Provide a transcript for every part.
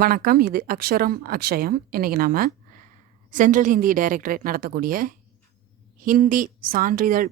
வணக்கம். இது அக்ஷரம் அக்ஷயம். இன்றைக்கி நாம் சென்ட்ரல் ஹிந்தி டைரக்டரேட் நடத்தக்கூடிய ஹிந்தி சான்றிதழ்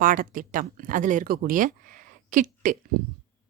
பாடத்திட்டம் அதில் இருக்கக்கூடிய கிட்டு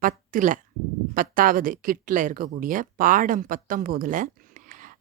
10வது கிட்டில் இருக்கக்கூடிய பாடம் 19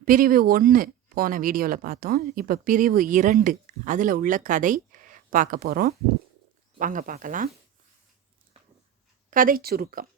பிரிவு 1 போன வீடியோவில் பார்த்தோம். இப்போ பிரிவு 2 அதில் உள்ள கதை பார்க்க போகிறோம். வாங்க பார்க்கலாம். கதை சுருக்கம்.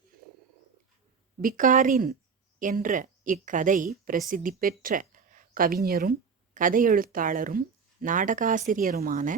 பிகாரின் என்ற இக்கதை பிரசித்தி பெற்ற கவிஞரும் கதையெழுத்தாளரும் நாடகாசிரியருமான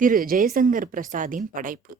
திரு ஜெய்சங்கர் பிரசாத்தின் படைப்பு.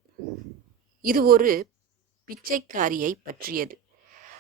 இது ஒரு பிச்சைக்காரியை பற்றியது.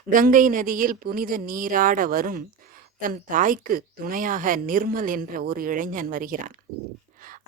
கங்கை நதியில் புனித நீராட வரும் தன் தாய்க்கு துணையாக நிர்மல் என்ற ஒரு இளைஞன் வருகிறான்.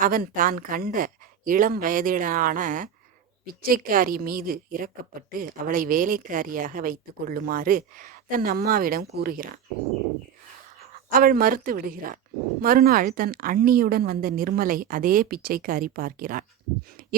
அவன் தான் கண்ட இளம் வயதிலான பிச்சைக்காரி மீது இறக்கப்பட்டு அவளை வேலைக்காரியாக வைத்து கொள்ளுமாறு தன் அம்மாவிடம் கூறுகிறான். அவள் மறுத்து விடுகிறாள். மறுநாள் தன் அண்ணியுடன் வந்த நிர்மலை அதே பிச்சைக்காரி பார்க்கிறாள்.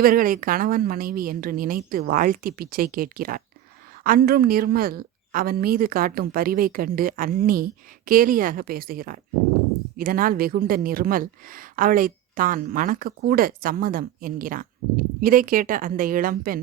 இவர்களை கணவன் மனைவி என்று நினைத்து வாழ்த்தி பிச்சை கேட்கிறாள். அன்றும் நிர்மல் அவன் மீது காட்டும் பரிவை கண்டு அண்ணி கேலியாக பேசுகிறாள். இதனால் வெகுண்ட நிர்மல் அவளை தான் மணக்கக்கூட சம்மதம் என்கிறான். இதை கேட்ட அந்த இளம்பெண்,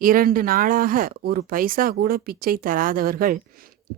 2 நாளாக ஒரு பைசா கூட பிச்சை தராதவர்கள்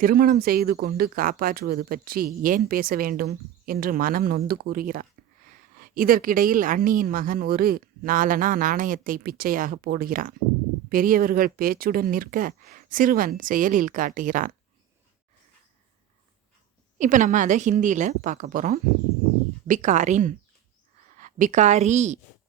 திருமணம் செய்து கொண்டு காப்பாற்றுவது பற்றி ஏன் பேச வேண்டும் என்று மனம் நொந்து கூறுகிறார். இதற்கிடையில் அண்ணியின் மகன் ஒரு 4 அணா நாணயத்தை பிச்சையாக போடுகிறான். பெரியவர்கள் பேச்சுடன் நிற்க சிறுவன் செயலில் காட்டுகிறான். இப்போ நம்ம அதை ஹிந்தியில் பார்க்க போகிறோம். பிகாரி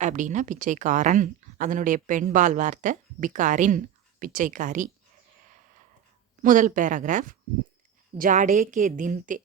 அப்படின்னா பிச்சைக்காரன். அதனுடைய பெண்பால் வார்த்தை பிகாரின், பிச்சைக்காரி. முதல் पैराग्राफ. जाड़े के दिन थे.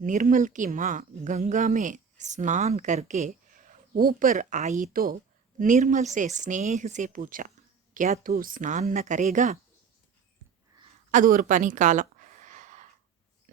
निर्मल की माँ गंगा में स्नान करके ऊपर आई तो निर्मल से स्नेह से पूछा, क्या तू स्नान न करेगा? அது ஒரு பனிக்காலம்.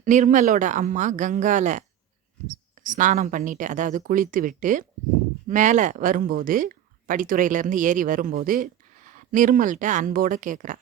நிர்மலோட அம்மா கங்காவில் ஸ்நானம் பண்ணிட்டு, அதாவது குளித்து விட்டு மேலே வரும்போது, படித்துறையிலேருந்து ஏறி வரும்போது நிர்மல்கிட்ட அன்போடு கேட்குறா,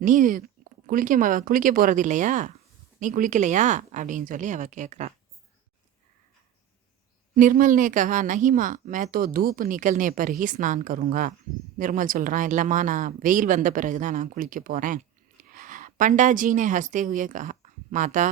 நீ குளிக்க போகிறது இல்லையா, நீ குளிக்கலையா அப்படின்னு சொல்லி அவள் கேட்குறா. நிர்மல் ने कहा नहीं माँ, मैं तो धूप निकलने पर ही स्नान करूँगा. நிர்மல் சொல்கிறான், இல்லைம்மா நான் வெயில் வந்த பிறகு தான் நான் குளிக்க போகிறேன். पंडाजी ने हंसते हुए कहा, माता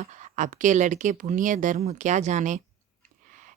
आपके लड़के पुण्य धर्म क्या जाने,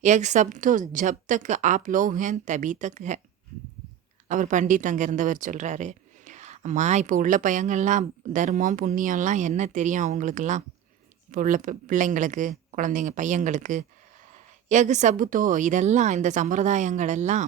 यह सब तो जब तक आप लोग हैं तभी तक है. அவர் பண்டித் அங்கே இருந்தவர் சொல்கிறாரு, அம்மா இப்போ உள்ள பையங்கள்லாம் தர்மம் புண்ணியம்லாம் என்ன தெரியும் அவங்களுக்கெல்லாம், இப்போ உள்ள பிள்ளைங்களுக்கு, குழந்தைங்க பையங்களுக்கு. எகு சபுத்தோ, இதெல்லாம் இந்த சம்பிரதாயங்கள் எல்லாம்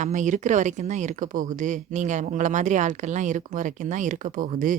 நம்ம இருக்கிற வரைக்கும் தான் இருக்க போகுது, நீங்கள் உங்களை மாதிரி ஆட்கள்லாம் இருக்கும் வரைக்கும் தான் இருக்க போகுது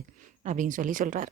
அப்படின்னு சொல்லி சொல்கிறார்.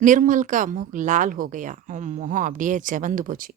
நிர்மல்கா முக் லால் ஹோகையா, அவன் முகம் அப்படியே செவந்து போச்சு.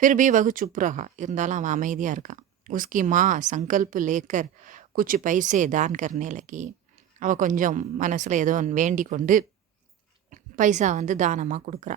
फिर भी वह चुप रहा. இருந்தாலும் அவன் அமைதியாக இருக்கான். उसकी माँ संकल्प लेकर कुछ पैसे दान करने लगी. அவள் கொஞ்சம் மனசில் ஏதோ வேண்டி கொண்டு பைசா தானமாக கொடுக்குறா.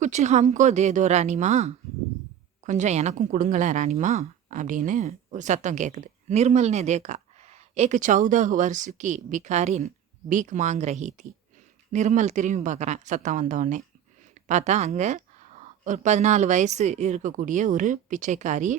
குச்சு ஹம்கோ தேதோ ராணிமா, கொஞ்சம் எனக்கும் கொடுங்களேன் ராணிமா அப்படின்னு ஒரு சத்தம் கேட்குது. நிர்மல்னே தேக்கா, ஏக்கு 14 वर्ष की भिखारिन भीख मांग रही थी. நிர்மல் திரும்பி பார்க்குறான். சத்தம் வந்தோடனே பார்த்தா அங்கே ஒரு 14 வயசு இருக்கக்கூடிய ஒரு பிச்சைக்காரி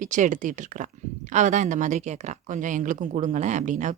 பிச்சை எடுத்துக்கிட்டு இருக்கிறான். அவள் தான் இந்த மாதிரி கேட்குறா, கொஞ்சம் எங்களுக்கும் கொடுங்களேன் அப்படின்னு. அது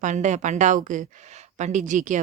பண்டிட்ஜிக்கு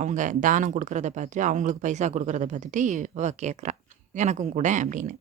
அவங்க தானம் கொடுக்குறத பார்த்து, அவங்களுக்கு பைசா கொடுக்குறத பார்த்துட்டு அவள் கேட்குறா, எனக்கும் கூட அப்படின்னு.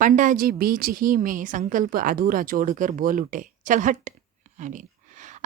பண்டாஜி பீச் ஹி மே சங்கல்ப அதூரா சோடுக்கர் போலுட்டே சல் ஹட் அப்படின்னு.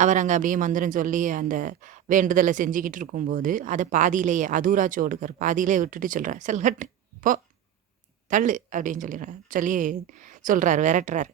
அவர் அங்கே அப்படியே மந்திரம் சொல்லி அந்த வேண்டுதலை செஞ்சுக்கிட்டு இருக்கும்போது அதை பாதியிலேயே அதூரா சோடுக்கர் பாதியிலே விட்டுட்டு சொல்கிறார், சல் ஹட் போ தள்ளு அப்படின்னு சொல்கிறாரு, விரட்டுறாரு.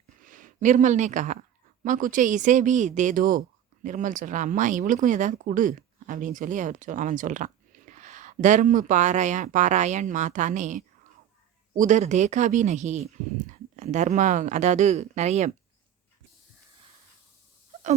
நிர்மல்னே கஹா, அம்மா குச்சே இசே பி தேதோ. நிர்மல் சொல்கிறான், அம்மா இவளுக்கும் ஏதாவது கொடு அப்படின்னு சொல்லி அவன் சொல்கிறான். தர்ம பாராயண் மாதானே உதர் தேக்கா பி நஹி. தர்ம, அதாவது நிறைய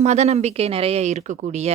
மத நம்பிக்கை நிறைய இருக்கக்கூடிய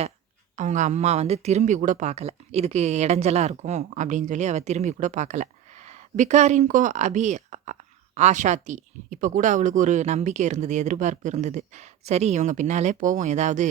அவங்க அம்மா திரும்பி கூட பார்க்கல, இதுக்கு இடைஞ்சலாக இருக்கும் அப்படின்னு சொல்லி அவள் திரும்பி கூட பார்க்கல. भिखारिन को अभी ஆஷாத்தி. இப்போ கூட அவளுக்கு ஒரு நம்பிக்கை இருந்தது, எதிர்பார்ப்பு இருந்தது. சரி இவங்க பின்னாலே போவோம், ஏதாவது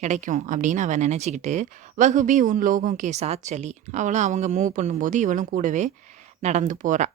கிடைக்கும் அப்படின்னு அவள் நினச்சிக்கிட்டு வகுபி உன் லோகம் கே சாத் சலி. அவளும் அவங்க மூவ் பண்ணும்போது இவளும் கூடவே நடந்து போகிறா.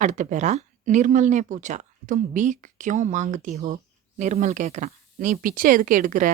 அடுத்த பேரா நிர்மல்னே பூச்சா தும் பீக் கியோ மாங்குத்தி ஹோ. நிர்மல் கேட்குறான், நீ பிச்சை எதுக்கு எடுக்கிற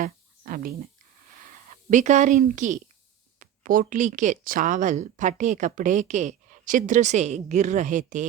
அப்படின்னு. பிகாரின் கி पोटली के चावल फटे कपड़े के छिद्र से गिर रहे थे.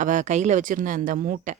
அவள் கையில் வச்சுருந்த அந்த மூட்டை,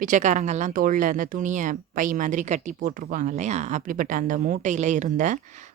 பிச்சைக்காரங்கெல்லாம் தோளில் அந்த துணியை பை மாதிரி கட்டி போட்டிருப்பாங்க இல்லையா, அப்படிப்பட்ட அந்த மூட்டையில் இருந்த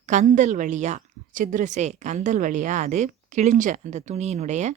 கந்தல் வழியாக, சித்ரசே கந்தல் வழியாக, அது கிழிஞ்ச அந்த துணியினுடைய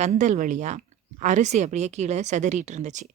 கந்தல் வழியாக அரிசி அப்படியே கீழே செதறிட்டு இருந்துச்சு.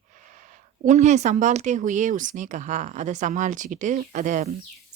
உன்னை சம்பால்த்தே ஹுயே உஸ்னே கஹா. அதை சமாளிச்சுக்கிட்டு அதை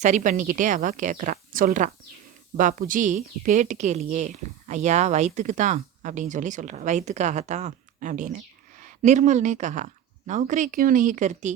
சரி பண்ணிக்கிட்டே அவள் சொல்கிறா, பாப்புஜி பேட்டு கேலியே, ஐயா வயிற்றுக்கு தான் அப்படின்னு சொல்கிறா, வயிற்றுக்காகத்தான் அப்படின்னு. நிர்மல்னே கஹா, நௌकरी क्यों नहीं करती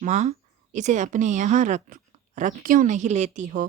माँ, इसे अपने यहाँ रख क्यों नहीं लेती हो,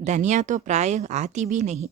धनिया तो प्रायः आती भी नहीं.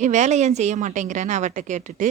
வேலை ஏன் செய்ய மாட்டேங்கிறேன்னு அவட்ட கேட்டுட்டு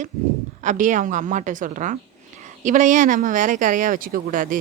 அப்படியே அவங்க அம்மாட்ட சொல்கிறான், இவளை ஏன் நம்ம வேலைக்காரையாக வச்சுக்கக்கூடாது,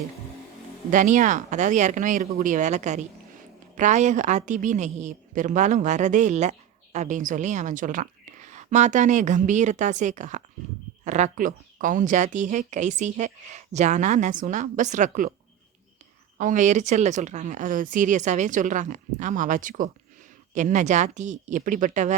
தனியா அதாவது ஏற்கனவே இருக்கக்கூடிய வேலைக்காரி, பிராயக ஆத்திபி நகி பெரும்பாலும் வரதே இல்லை அப்படின்னு சொல்லி அவன் சொல்கிறான். மாதானே கம்பீரதா சே கஹா, ரக்லோ கவுன் ஜாதி ஹே கைசி ஹே ஜானா ந சுனா பஸ் ரக்லோ. அவங்க எரிச்சலில் சொல்கிறாங்க, அது சீரியஸாகவே சொல்கிறாங்க. ஆமாம் வச்சுக்கோ, என்ன ஜாதி, எப்படிப்பட்டவ,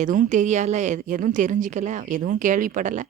எதுவும் தெரியலை, எதுவும் தெரிஞ்சிக்கலை, எதுவும் கேள்விப்படலை,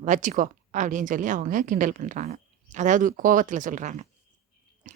வச்சுக்கோ அப்படின்னு சொல்லி அவங்க கிண்டல் பண்ணுறாங்க, அதாவது கோவத்தில் சொல்கிறாங்க.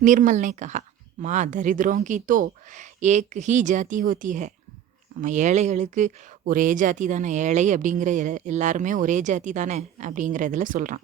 நிர்மல்னே கஹா, மா தரித்திரோங்கி தோ ஏக் ஹி ஜாதி ஹோத்தி ஹே. நம்ம ஏழைகளுக்கு ஒரே ஜாதி தானே, ஏழை அப்படிங்கிற எல்லாருமே ஒரே ஜாதி தானே அப்படிங்கிறதுல சொல்கிறான்.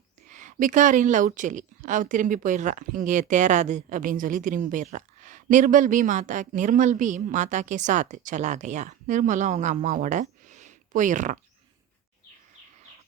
பிகாரின் லவுட் சொல்லி அவள் திரும்பி போயிடுறா, இங்கே தேராது அப்படின்னு சொல்லி திரும்பி போயிடுறா. நிர்மல் பி மாதா கே சாத் சலா கயா. நிர்மலும் அவங்க அம்மாவோட போயிடுறான்.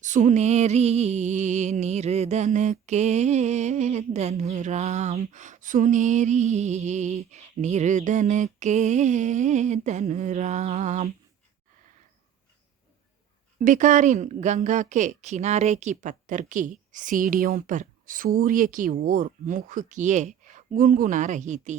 सुनेरी निर्धन के धन राम, सुनेरी निर्धन के धन राम. भिखारिन गंगा के किनारे की पत्थर की सीढ़ियों पर सूर्य की ओर मुख किए गुनगुना रही थी.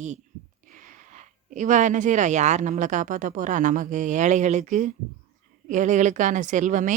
இவ என்ன செய்கிறா, யார் நம்மளை காப்பாற்ற போகிறா, நமக்கு ஏழைகளுக்கான செல்வமே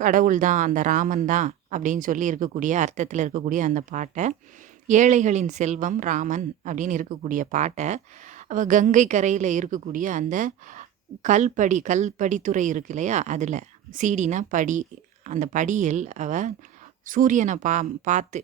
கடவுள் தான், அந்த ராமன் தான் அப்படின்னு சொல்லி இருக்கக்கூடிய அர்த்தத்தில் இருக்கக்கூடிய அந்த பாட்டை, ஏழைகளின் செல்வம் ராமன் அப்படின்னு இருக்கக்கூடிய பாட்டை அவள் கங்கை கரையில் இருக்கக்கூடிய அந்த கல்படித்துறை இருக்கு இல்லையா, அதில் சீடினா படி, அந்த படியில் அவள் சூரியனை பார்த்து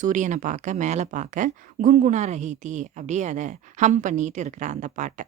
சூரியனை பார்க்க மேலே பார்க்க குன்குனா ரஹீதி அப்படியே அதை ஹம் பண்ணிட்டு இருக்கிற அந்த பாட்டை.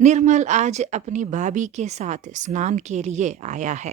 நிர்மல் ஆஜ் அப்னி பாபி கே சாத் ஸ்நான் கே லியே ஆயா ஹே.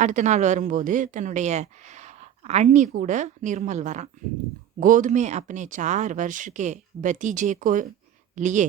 அடுத்த நாள் வரும்போது தன்னுடைய அண்ணி கூட நிர்மல் வரான். கோதுமே अपने 4 वर्ष के भतीजे को लिए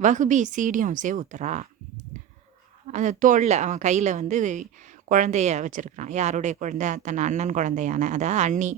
वह भी सीढ़ियों से उतरा. அந்த தோளில் அவன் கையில் வந்து குழந்தைய வச்சுருக்கிறான். யாருடைய குழந்தை, தன் அண்ணன் குழந்தையான, அதாவது அண்ணி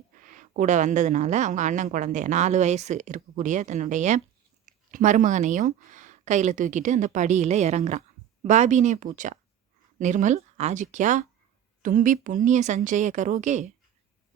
கூட வந்ததுனால அவங்க அண்ணன் குழந்தைய 4 வயசு இருக்கக்கூடிய தன்னுடைய மருமகனையும் கையில் தூக்கிட்டு அந்த படியில் இறங்குறான். பாபினே பூச்சா, நிர்மல் ஆஜ் கியா தும்பி புண்ணிய சஞ்சய கரோகே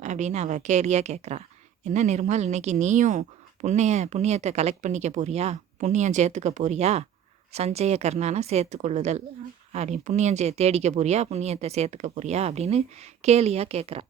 அப்படின்னு அவள் கேலியாக கேட்குறா. என்ன நிர்மல், இன்னைக்கு நீயும் புண்ணியத்தை கலெக்ட் பண்ணிக்க போறியா, புண்ணியம் சேர்த்துக்க போறியா, சஞ்சய கர்ணான சேர்த்துக்கொள்ளுதல் அப்படின்னு, புண்ணியம் தேடிக்க போறியா, புண்ணியத்தை சேர்த்துக்க போறியா அப்படின்னு கேலியாக கேட்குறா.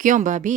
கியோம் பாபி,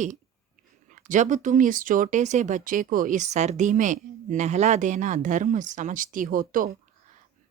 जब तुम इस छोटे से बच्चे को इस सर्दी में नहला देना धर्म समझती हो तो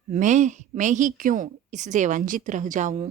मैं ही क्यों इससे वंचित रह जाऊं.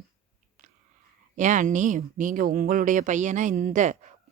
ஏன் அண்ணி, நீங்கள் உங்களுடைய பையனை இந்த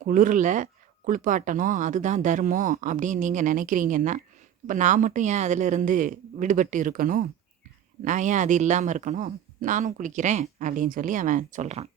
குளிரில் குளிப்பாட்டணும், அதுதான் தர்மம் அப்படின்னு நீங்கள் நினைக்கிறீங்கன்னா, இப்போ நான் மட்டும் ஏன் அதிலிருந்து விடுபட்டு இருக்கணும், நான் ஏன் அது இல்லாமல் இருக்கணும், நானும் குளிக்கிறேன் அப்படின்னு சொல்லி அவன் சொல்கிறான்.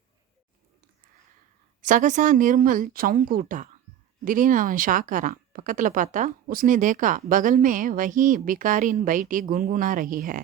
சகசா நிர்மல் சவுங்கூட்டா, திடீர்னு அவன் ஷாக் ஆறான். பக்கத்தில் பார்த்தா உஸ்னே தேக்கா பகல் மே வஹி பிகாரின் பைட்டி குன்குனா ரஹி ஹை.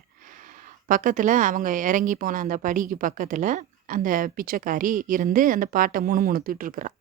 பக்கத்தில் அவங்க இறங்கி போன அந்த படிக்கு பக்கத்தில் அந்த பிச்சைக்காரி இருந்து அந்த பாட்டை முணுமுணுத்துட்டு இருக்கிறான்.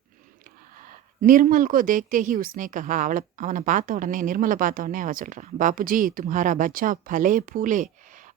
நிர்மல்கோ தேக்தே ஹி உஸ்னே கஹா. அவனை பார்த்த உடனே, நிர்மலை பார்த்த உடனே அவள் சொல்கிறான், பாப்புஜி தும்ஹாரா பச்சா பலே பூலே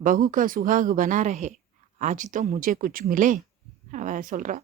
பஹு கா சுஹாக் பனா ரஹே, ஆஜ் தோ முझे குச் மிலே அவள் சொல்கிறா,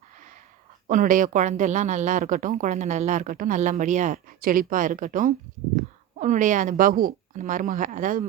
உன்னுடைய குழந்தையெல்லாம் நல்லா இருக்கட்டும், குழந்தை நல்லா இருக்கட்டும், நல்லபடியாக செழிப்பாக இருக்கட்டும். உன்னுடைய அந்த பஹு, அந்த மருமக, அதாவது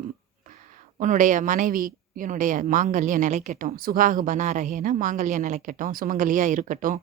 உன்னுடைய மனைவி, என்னுடைய மாங்கல்யம் நிலைக்கட்டும். சுகாகு பனா ரஹேனா, மாங்கல்யம் நிலைக்கட்டும், சுமங்கலியாக இருக்கட்டும்.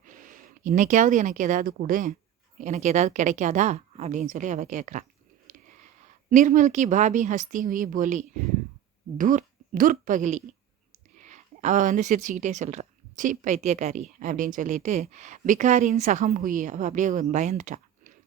இன்றைக்காவது எனக்கு ஏதாவது கொடு, எனக்கு ஏதாவது கிடைக்காதா அப்படின்னு சொல்லி அவள் கேட்குறா. நிர்மல் கி பாபி ஹஸ்தி ஹுயி போலி, தூர் தூர் பகலி. அவள் வந்து சிரிச்சுக்கிட்டே சொல்கிறா, சி பைத்தியக்காரி அப்படின்னு சொல்லிட்டு, பிகாரின் சகம் ஹுயி, அவள் அப்படியே பயந்துட்டா.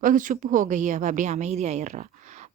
வகு சுப் ஹோ கயி, அவள் அப்படியே அமைதியாயிடுறா.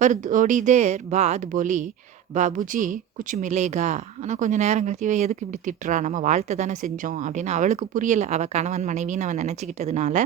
पर थोड़ी देर बाद बोली, பாபுஜி குச் மிலேகா. ஆனால் கொஞ்சம் நேரம் கழிச்சு, இவ எதுக்கு இப்படி திட்டுறா, நம்ம வாழ்த்த தானே செஞ்சோம் அப்படின்னு அவளுக்கு புரியலை. அவள் கணவன் மனைவின்னு அவன் நினச்சிக்கிட்டதுனால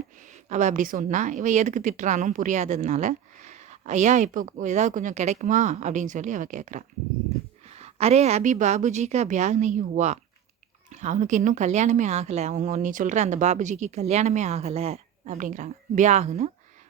அவள் அப்படி சொன்னா. இவன் எதுக்கு திட்டுறானும் புரியாததுனால, ஐயா இப்போ ஏதாவது கொஞ்சம் கிடைக்குமா அப்படின்னு சொல்லி அவள் கேட்குறா. அரே அபி பாபுஜிக்கா பியாக் நஹி ஹுவா, அவனுக்கு இன்னும் கல்யாணமே ஆகலை. நீ சொல்கிற அந்த பாபுஜிக்கு கல்யாணமே ஆகலை அப்படிங்கிறாங்க. பியாகுன்னு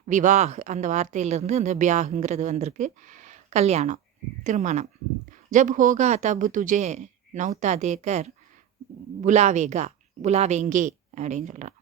விவாஹ், அந்த வார்த்தையிலேருந்து அந்த பியாகுங்கிறது வந்திருக்கு. கல்யாணம், திருமணம். ஜப் ஹோகா தப் துஜே நௌத்தா தேக்கர் புலாவேகா புலாவேங்கே அப்படின்னு சொல்கிறான்.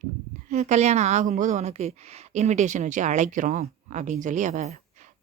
கல்யாணம் ஆகும்போது உனக்கு இன்விடேஷன் வச்சு அழைக்கிறோம் அப்படின்னு சொல்லி அவள்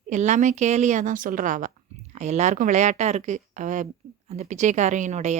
எல்லாமே கேலியாக தான் சொல்கிறா. அவள் எல்லாருக்கும் விளையாட்டாக இருக்குது. அவள் அந்த பிச்சைக்காரையினுடைய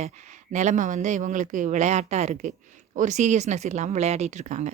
நிலைமை வந்து இவங்களுக்கு விளையாட்டாக இருக்குது. ஒரு சீரியஸ்னஸ் இல்லாமல் விளையாடிட்டு இருக்காங்க.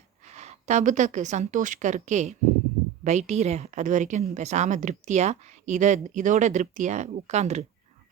தபு தக்கு சந்தோஷ் கர்க்கே பைட்டீர, அது வரைக்கும் பேசாமல் திருப்தியாக இதோட திருப்தியாக உட்காந்துரு,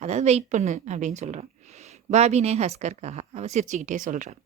அதாவது வெயிட் பண்ணு அப்படின்னு சொல்கிறான். பாபினே ஹஸ்கர் கஹா, அவள் சிரிச்சுக்கிட்டே சொல்கிறாள்.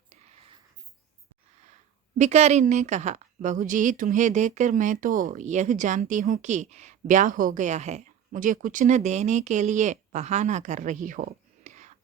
भिखारिन ने कहा, बहू जी तुम्हें देखकर मैं तो यह जानती हूँ कि ब्याह हो गया है, मुझे कुछ न देने के लिए बहाना कर रही हो.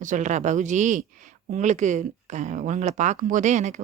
சொல்கிறா, பகுஜி உங்களுக்கு உங்களை பார்க்கும்போதே எனக்கு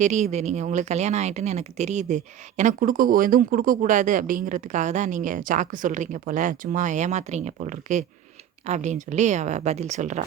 தெரியுது, நீங்கள் உங்களுக்கு கல்யாணம் ஆகிட்டுன்னு எனக்கு தெரியுது. எனக்கு எதுவும் கொடுக்கக்கூடாது அப்படிங்கிறதுக்காக தான் நீங்கள் சாக்கு சொல்கிறீங்க போல், சும்மா ஏமாத்துறீங்க போல் இருக்கு அப்படின்னு சொல்லி அவள் பதில் சொல்கிறா.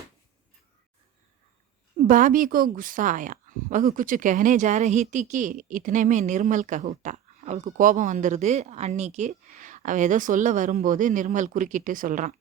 பாபி கோ குஸ்ஸா ஆயா, வகு குச்சு கஹனே ஜா ரஹி தி கி இத்தனைமே நிர்மல் கஹூட்டா. அவளுக்கு கோபம் வந்துடுது அன்னிக்கு. அவள் ஏதோ சொல்ல வரும்போது நிர்மல் குறுக்கிட்டு சொல்கிறான்,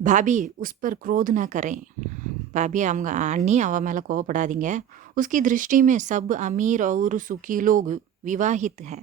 பாபி உஸ் பர் क्रोध ना करें. பாபி அவங்க அண்ணி அவன் மேலே கோவப்படாதீங்க. உஸ்கி திருஷ்டி மே சப் அமீர் और சுகி லோக் விவாஹித் है,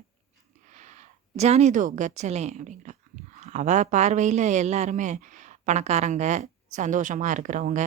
ஜானே தோ கர் சலே அப்படிங்கிறா. அவள் பார்வையில் எல்லாருமே பணக்காரங்க, சந்தோஷமாக இருக்கிறவங்க,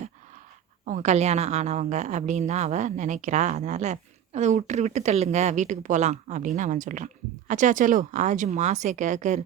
அவங்க கல்யாணம் ஆனவங்க அப்படின்னு தான் அவள் நினைக்கிறா. அதனால் அதை விட்டு தள்ளுங்க, வீட்டுக்கு போகலாம் அப்படின்னு அவன் சொல்கிறான். अच्छा चलो आज माँ से कहकर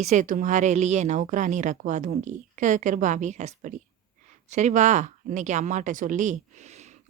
इसे तुम्हारे लिए नौकरानी रखवा दूंगी कहकर भाभी हंस पड़ी. சரி வா, இன்றைக்கி அம்மாட்ட சொல்லி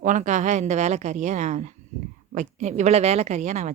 உனக்காக இந்த வேலைக்காரியை நான் இவ்வளோ வேலைக்காரியாக நான்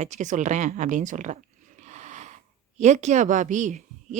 வச்சுக்க சொல்கிறேன் அப்படின்னு சொல்கிறான். ஏக்கியா பாபி,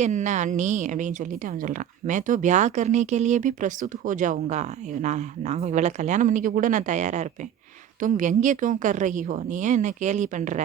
என்ன அண்ணி அப்படின்னு சொல்லிட்டு அவன் சொல்கிறான். மே தோ பியா கர்னே கே லியே பி பிரஸ்துத் ஹோ ஜாவுங்கா, நாங்கள் இவ்வளோ கல்யாணம் பண்ணிக்க கூட நான் தயாராக இருப்பேன். தும் व्यंग्य क्यों कर रही हो, நீ ஏன் என்ன கேலி பண்ணுற.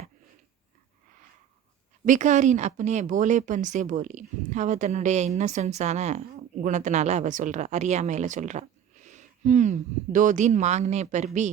பிகாரின் அப்பனே போலேப்பன் சே போலி, அவள் தன்னுடைய இன்னசென்ஸான குணத்தினால அவள் சொல்கிறா, அறியாமையில் சொல்கிறா. दो दिन मांगने पर भी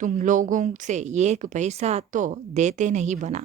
तुम लोगों से एक पैसा तो देते नहीं बना,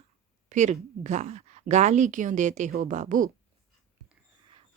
फिर गाली क्यों देते हो बाबू,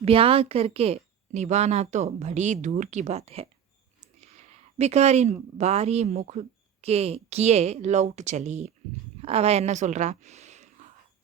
ब्याह करके निभाना तो बड़ी दूर की बात है. பிகாரின் பாரி முக் கியே லவுட் சலி. அவள் என்ன சொல்கிறா,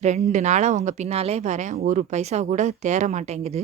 2 நாளாக உங்கள் பின்னாலே வரேன், ஒரு பைசா கூட தேர மாட்டேங்குது,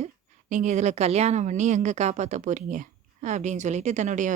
நீங்கள் இதில் கல்யாணம் பண்ணி எங்கே காப்பாற்ற போகிறீங்க அப்படின்னு சொல்லிட்டு தன்னுடைய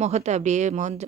முகத்தை அப்படியே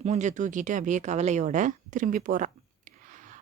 மூஞ்ச தூக்கிட்டு அப்படியே கவலையோடு திரும்பி போகிறான்.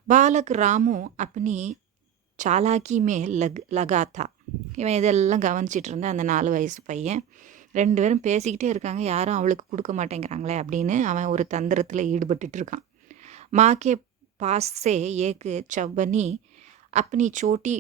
பாலக் ராமு அப்பனி சாலாக்கி மே லகாத்தா, இவன் இதெல்லாம் கவனிச்சிட்டு இருந்த அந்த 4 வயசு பையன். 2 பேரும் பேசிக்கிட்டே இருக்காங்க, யாரும் அவளுக்கு கொடுக்க மாட்டேங்கிறாங்களே அப்படின்னு அவன் ஒரு தந்திரத்தில் ஈடுபட்டு இருக்கான். மாக்கே पास से एक चवन्नी अपनी छोटी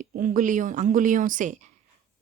अंगुलियों से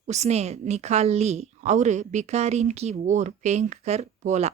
उसने निकाल ली और भिखारिन की ओर फेंक कर बोला,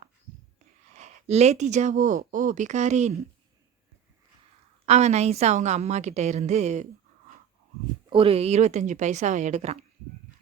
लेती जाओ ओ भिखारिन. அவன் நைஸாக அவங்க அம்மா கிட்டே இருந்து ஒரு 25 பைசாவை எடுக்கிறான்,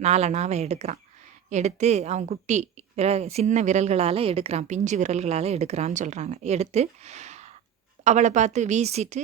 4 அணாவை எடுக்கிறான். எடுத்து அவன் குட்டி சின்ன விரல்களால் எடுக்கிறான், பிஞ்சு விரல்களால் எடுக்கிறான்னு சொல்கிறாங்க. எடுத்து அவளை பார்த்து வீசிட்டு,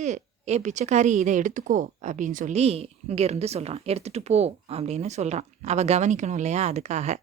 ஏ பிச்சைக்காரி இதை எடுத்துக்கோ அப்படின்னு சொல்லி இங்கேருந்து சொல்கிறான், எடுத்துகிட்டு போ அப்படின்னு சொல்கிறான். அவள் கவனிக்கணும் இல்லையா, அதுக்காக.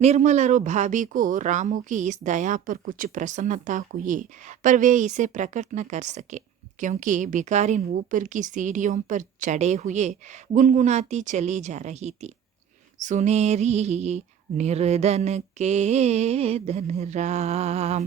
निर्मल और भाभी को रामू की इस दया पर कुछ प्रसन्नता हुई, पर वे इसे प्रकट न कर सके, क्योंकि भिखारिन ऊपर की सीढ़ियों पर चढ़े हुए गुनगुनाती चली जा रही थी, सुनेरी निर्धन के धन राम.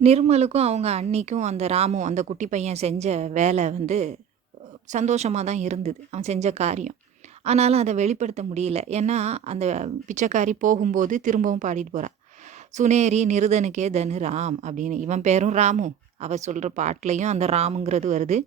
நிர்மலுக்கும் அவங்க அண்ணிக்கும் அந்த ராமு அந்த குட்டி பையன் செஞ்ச வேலை வந்து சந்தோஷமாக தான் இருந்தது, அவன் செஞ்ச காரியம். ஆனாலும் அதை வெளிப்படுத்த முடியல. ஏன்னா அந்த பிச்சைக்காரி போகும்போது திரும்பவும் பாடிட்டு போகிறா, சுனேரி நிருதனுக்கே தனு ராம் அப்படின்னு. இவன் பேரும் ராமு, அவள் சொல்கிற பாட்டிலையும் அந்த ராமுங்கிறது வருது.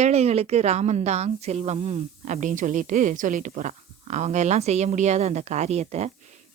ஏழைகளுக்கு ராமன் தான் செல்வம் அப்படின்னு சொல்லிட்டு போகிறா. அவங்க எல்லாம் செய்ய முடியாத அந்த காரியத்தை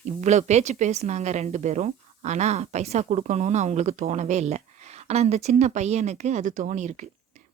இவ்வளோ பேச்சு பேசுனாங்க ரெண்டு பேரும். ஆனால் பைசா கொடுக்கணும்னு அவங்களுக்கு தோணவே இல்லை. ஆனால் இந்த சின்ன பையனுக்கு அது தோணியிருக்கு.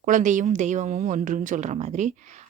குழந்தையும் தெய்வமும் ஒன்றுன்னு சொல்கிற மாதிரி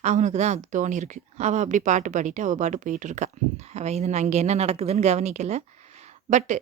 அவனுக்கு தான் அது தோணியிருக்கு. அவள் அப்படி பாட்டு பாடிட்டு அவள் பாட்டு போயிட்டுருக்கா. அவள் இது நான் இங்கே என்ன நடக்குதுன்னு கவனிக்கலை. பட்டு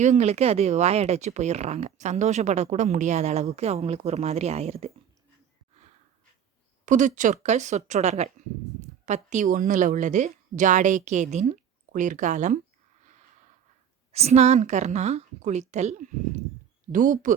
இவங்களுக்கு அது வாயடைச்சு போயிடுறாங்க. சந்தோஷப்படக்கூட முடியாத அளவுக்கு அவங்களுக்கு ஒரு மாதிரி ஆயிடுது. புதுச்சொற்கள் சொற்றொடர்கள். பத்தி 1ல் உள்ளது ஜாடே கே தின் குளிர்காலம், ஸ்நான் கர்னா குளித்தல், தூப்பு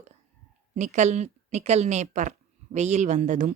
நிக்கல்னே பர் வெயில் வந்ததும்,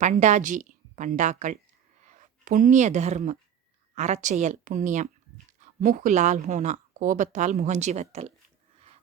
பண்டாஜி பண்டாக்கள், புண்ணிய தர்ம அறச்செயல் புண்ணியம், முஹ் லால் ஹோனா கோபத்தால் முகஞ்சிவத்தல்.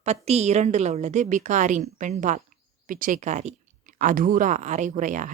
பத்தி 2ல் உள்ளது பிகாரின் பெண்பால் பிச்சைக்காரி, அதூரா அரைகுறையாக,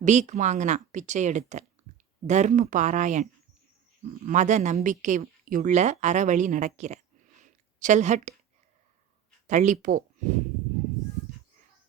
பீக் மாங்கனா பிச்சை எடுத்தல், தர்ம பாராயண் மத நம்பிக்கையுள்ள அறவழி நடக்கிற, சல்ஹட் தள்ளிப்போ.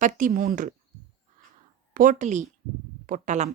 பத்தி 3 போட்டலி பொட்டலம்,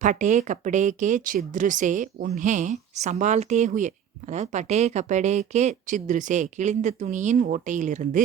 பட்டே கப்படே கே சித்ருசே உன்ஹே சம்பால்தே ஹுயே, அதாவது பட்டே கப்படே கே சித்ருசே கிழிந்த துணியின் ஓட்டையிலிருந்து,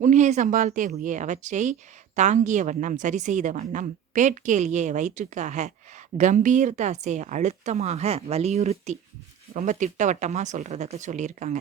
உன்ஹே சம்பால்தே ஹுயே அவற்றை தாங்கிய வண்ணம் சரி செய்த வண்ணம், பேட்கேலியே வயிற்றுக்காக, கம்பீர்தாசே அழுத்தமாக வலியுறுத்தி ரொம்ப திட்டவட்டமாக சொல்கிறதுக்கு சொல்லியிருக்காங்க.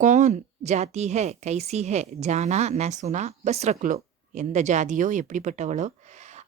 கौन जाती है कैसी है जाना न सुना बस रख लो, எந்த ஜாதியோ எப்படிப்பட்டவளோ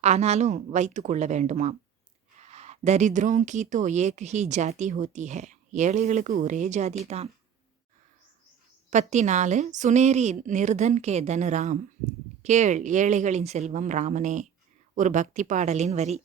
ஆனாலும் வைத்து கொள்ள வேண்டுமாம். தரித்ரோं की तो एक ही जाति होती है, ஏழைகளுக்கு ஒரே ஜாதி தான். பத்தி 4 சுனேரி நிர்தன் கே தனு ராம், கேள் ஏழைகளின் செல்வம் ராமனே, ஒரு பக்தி பாடலின் வரி.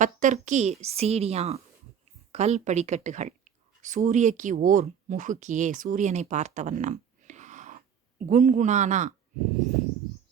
பத்தர்கி சீடியா கல் படிக்கட்டுகள், சூரியக்கி ஓர் முகுக்கியே சூரியனை பார்த்த வண்ணம்,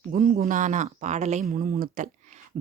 குன்குனானா பாடலை முணுமுணுத்தல்,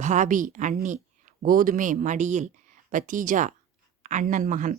பாபி அண்ணி, கோதுமே மடியில், பத்தீஜா அண்ணன் மகன்,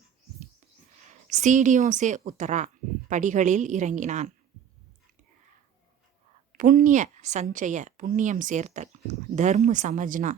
சீடியோசே உத்தரா படிகளில் இறங்கினான், புண்ணிய சஞ்சய புண்ணியம் சேர்த்தல், தர்ம சமஜ்னா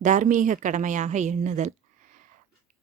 தார்மீக கடமையாக எண்ணுதல்,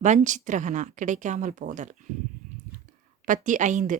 வஞ்சித்ரகனா கிடைக்காமல் போதல். பத்தி 5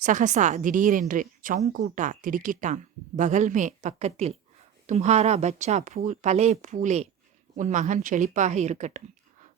சகசா திடீரென்று, சவுங்கூட்டா திடுக்கிட்டான், பகல்மே பக்கத்தில், தும்ஹாரா பச்சா பலே பூலே உன் மகன் செழிப்பாக இருக்கட்டும்,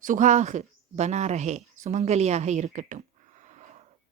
சுகாகு பனாரஹே சுமங்கலியாக இருக்கட்டும்,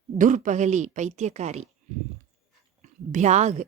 துர்பகலி பைத்தியக்காரி, பியாக்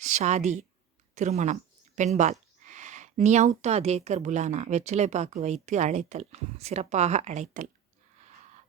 ஷாதி திருமணம் பெண்பால், நியவுத்தா தேக்கர் புலானா வெற்றிலைப்பாக்கு வைத்து அழைத்தல் சிறப்பாக அழைத்தல்.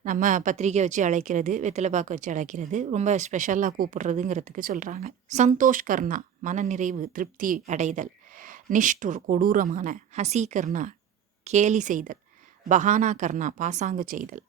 நம்ம பத்திரிக்கை வச்சு அழைக்கிறது, வெற்றிலைப்பாக்கு வச்சு அழைக்கிறது ரொம்ப ஸ்பெஷலாக கூப்பிடுறதுங்கிறதுக்கு சொல்கிறாங்க. சந்தோஷ் கர்னா மனநிறைவு திருப்தி அடைதல், நிஷ்டுர் கொடூரமான, ஹசி கர்னா கேலி செய்தல், பஹானா கர்னா பாசாங்கு செய்தல்.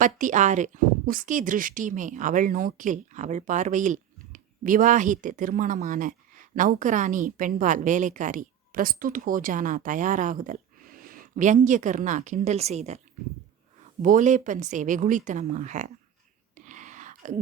பத்தி 6 உஸ்கி திருஷ்டி மே அவள் நோக்கில் அவள் பார்வையில், விவாஹித் திருமணமான, நௌகரானி பெண்பால் வேலைக்காரி, பிரஸ்துத் ஹோஜானா தயாராகுதல், வியங்கிய கர்னா கிண்டல் செய்தல், போலேபன்சே வெகுளித்தனமாக,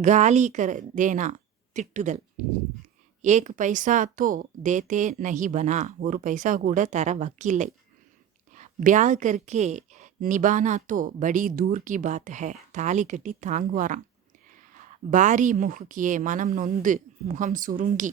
காலி கர் தேனா திட்டுதல், ஏக் பைசா தோ தேத்தே நஹி பனா ஒரு பைசா கூட தர வக்கில்லை, பியாக் கர்கே நிபானா தோ படி தூர் கி பாத் ஹை தாலி கட்டி தாங்குவாராம், பாரி முகுக்கியே மனம் நொந்து முகம் சுருங்கி.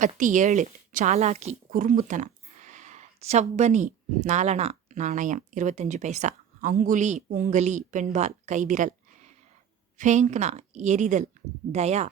பத்தி 7 சாலாக்கி குறும்புத்தனம், சவ்வனி நாலனா நாணயம் 25 பைசா, அங்குலி உங்கலி பெண்பால் கைவிரல், ஃபேங்க்னா எரிதல், தயா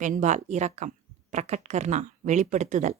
பெண்பால் இரக்கம், பிரகட் கர்னா வெளிப்படுத்துதல்.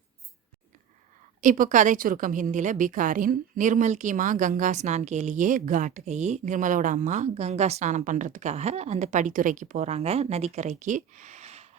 இப்போ கதை சுருக்கம் ஹிந்தியில் பிகாரின் நிர்மல் की माँ गंगा स्नान के लिए घाट गई. நிர்மலோட அம்மா கங்கா ஸ்நானம் பண்ணுறதுக்காக அந்த படித்துறைக்கு போகிறாங்க, நதிக்கரைக்கு.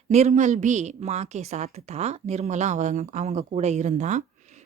நிர்மல் பி மா கே சாத் தா, நிர்மலும் அவங்க கூட இருந்தான்.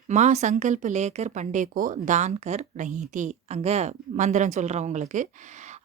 மா சங்கல்ப் லேக்கர் பண்டேக்கோ தான் கர் ரஹி தி, அங்கே மந்திரம் சொல்கிறவங்களுக்கு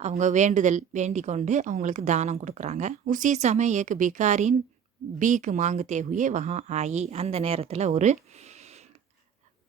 அவங்க வேண்டுதல் வேண்டிக் கொண்டு அவங்களுக்கு தானம் கொடுக்குறாங்க. உசி சமய ஏக் பிகாரின் பீக்கு மாங்குத்தே ஹுயே வஹா ஆயி, அந்த நேரத்தில் ஒரு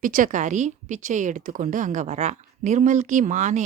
பிச்சைக்காரி பிச்சை எடுத்துக்கொண்டு அங்கே வரா. நிர்மல் கி மானே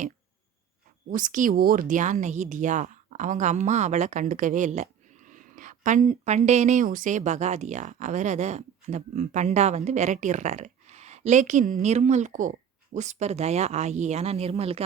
உஸ்கி ஓர் தியான் நஹி தியா, அவங்க அம்மா அவளை கண்டுக்கவே இல்லை. பண்டேனே உசே பகா தியா, அவர் அதை அந்த பண்டா வந்து விரட்டிடுறாரு. லேக்கின் நிர்மல்கோ உஸ் பர் தயா ஆயி, ஆனால் நிர்மலுக்கு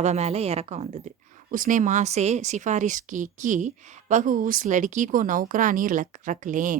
அவ மேலே இறக்கம் வந்தது. உஸ்னே माँ से सिफारिश की कि वह उस लड़की को नौकरानी रख लें,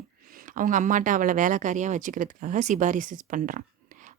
அவங்க அம்மாட்ட அவளை வேலைக்காரியாக வச்சுக்கிறதுக்காக சிபாரிசு பண்ணுறான்.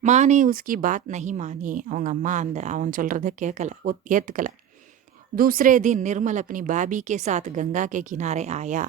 மானே உஸ்கி பாத் நஹி மானி, அவங்க அம்மா அவன் சொல்கிறத கேட்கலை, ஏற்றுக்கலை. தூசரே தின் நிர்மல் அப்பனி பாபி கே சாத் கங்கா கே கினாரே ஆயா,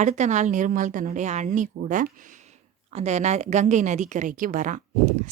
அடுத்த நாள் நிர்மல் தன்னுடைய அண்ணி கூட அந்த கங்கை நதிக்கரைக்கு வரான்.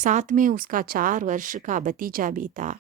சாத்மே உஸ்கா 4 வருஷ கா பத்தீஜா பீதா,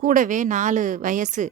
கூடவே 4 வயசு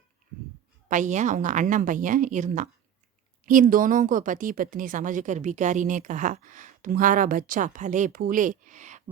பையன், அவங்க அண்ணன் பையன் இருந்தான். इन दोनों को पति पत्नी समझकर भिखारी ने कहा, तुम्हारा बच्चा फले फूले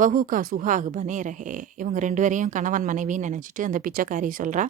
பஹு கா சுஹாக் பனே ரஹே, இவங்க 2 பேரையும் கணவன் மனைவின்னு நினச்சிட்டு அந்த பிச்சைக்காரி சொல்கிறா,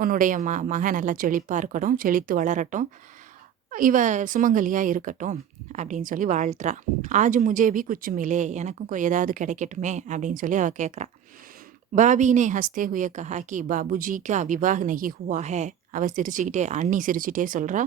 உன்னுடைய மகன் நல்லா செழிப்பாக இருக்கட்டும், செழித்து வளரட்டும், இவ சுமங்கலியாக இருக்கட்டும் அப்படின்னு சொல்லி வாழ்த்துறா. ஆஜ் முஜே பி குச்சு மிலே, எனக்கும் ஏதாவது கிடைக்கட்டுமே அப்படின்னு சொல்லி அவள் கேட்குறா. பாபி நே ஹஸ்தே ஹுயே கஹா கி பாபுஜி கா விவாஹ் நஹி ஹுவா ஹே, அவள் சிரிச்சுக்கிட்டே அண்ணி சிரிச்சுட்டே சொல்கிறா,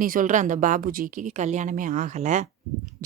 நீ சொல்கிற அந்த பாபுஜிக்கு கல்யாணமே ஆகலை.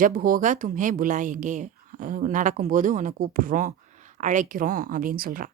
ஜப் ஹோகா தும்ஹே புலாயேங்கே, நடக்கும்போது உன்னை கூப்பிட்றோம், அழைக்கிறோம் அப்படின்னு சொல்கிறா.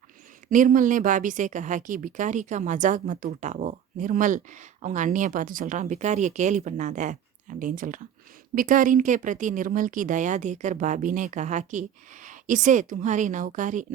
நிர்மல்னே பாபி சே கஹா கி பிகாரி கா மஜாக் மத் உட்டாவோ, நிர்மல் அவங்க அண்ணியை பார்த்து சொல்கிறான், பிகாரியை கேலி பண்ணாத அப்படின்னு சொல்கிறான். பிகாரின் கே பிரதி நிர்மல் கி தயா தேக்கர் பாபி நே கஹா கி இசே தும்ஹாரி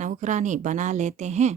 நௌகரானி பனா லேத்தே ஹே,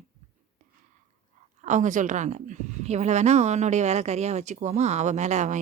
அவங்க சொல்கிறாங்க, இவளை வேணால் அவனுடைய வேலைக்காரியாக வச்சுக்குவோமா, அவன் மேலே அவன்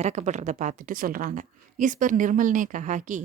இறக்கப்படுறத பார்த்துட்டு சொல்கிறாங்க. இஸ் பர் நிர்மல் நே கஹா கி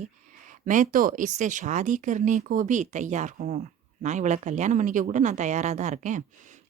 மே தோ இஸ்ஸே ஷாதி கர்னே கோ பி தயார் ஹூம், நான் இவளை கல்யாணம் பண்ணிக்க கூட நான் தயாராக தான் இருக்கேன்.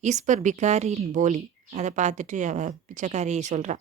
இஸ் பர் பிகாரின் போலி, அதை பார்த்துட்டு அவள் பிச்சைக்காரி சொல்கிறா,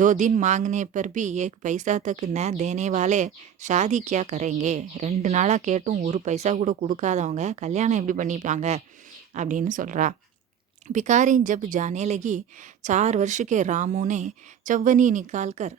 2 दिन मांगने पर भी 1 पैसा तक न देने वाले शादी क्या करेंगे, 2 நாளாக கேட்டும் 1 பைசா கூட கொடுக்காதவங்க கல்யாணம் எப்படி பண்ணிப்பாங்க அப்படின்னு சொல்கிறா. भिखारी जब जाने लगी 4 वर्ष के रामू ने चव्वनी निकाल कर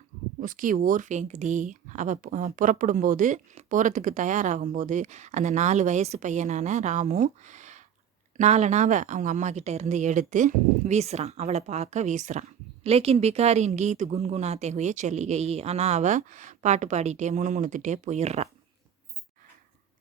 उसकी ओर फेंक दी, அவள் புறப்படும்போது போகிறதுக்கு தயாராகும்போது அந்த 4 வயசு பையனான ராமு 4 நாவை அவங்க அம்மா கிட்ட இருந்து எடுத்து வீசுகிறான், அவளை பார்க்க வீசுகிறான். லேக்கின் பிகாரின் கீத் குன்குனாத்தே ஹுயே சலி கயி, ஆனால் அவள் பாட்டு பாடிட்டே முணுமுணுத்துட்டே போயிடுறா.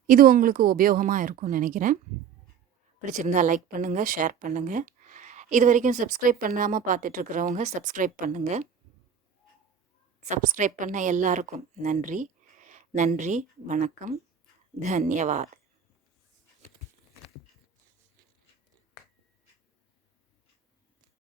இது உங்களுக்கு உபயோகமாக இருக்கும்னு நினைக்கிறேன். பிடிச்சிருந்தா லைக் பண்ணுங்கள், ஷேர் பண்ணுங்கள். இது வரைக்கும் சப்ஸ்கிரைப் பண்ணாமல் பார்த்துட்ருக்குறவங்க சப்ஸ்கிரைப் பண்ணுங்கள். சப்ஸ்கிரைப் பண்ண எல்லாருக்கும் நன்றி. நன்றி, வணக்கம், தன்யவாத்.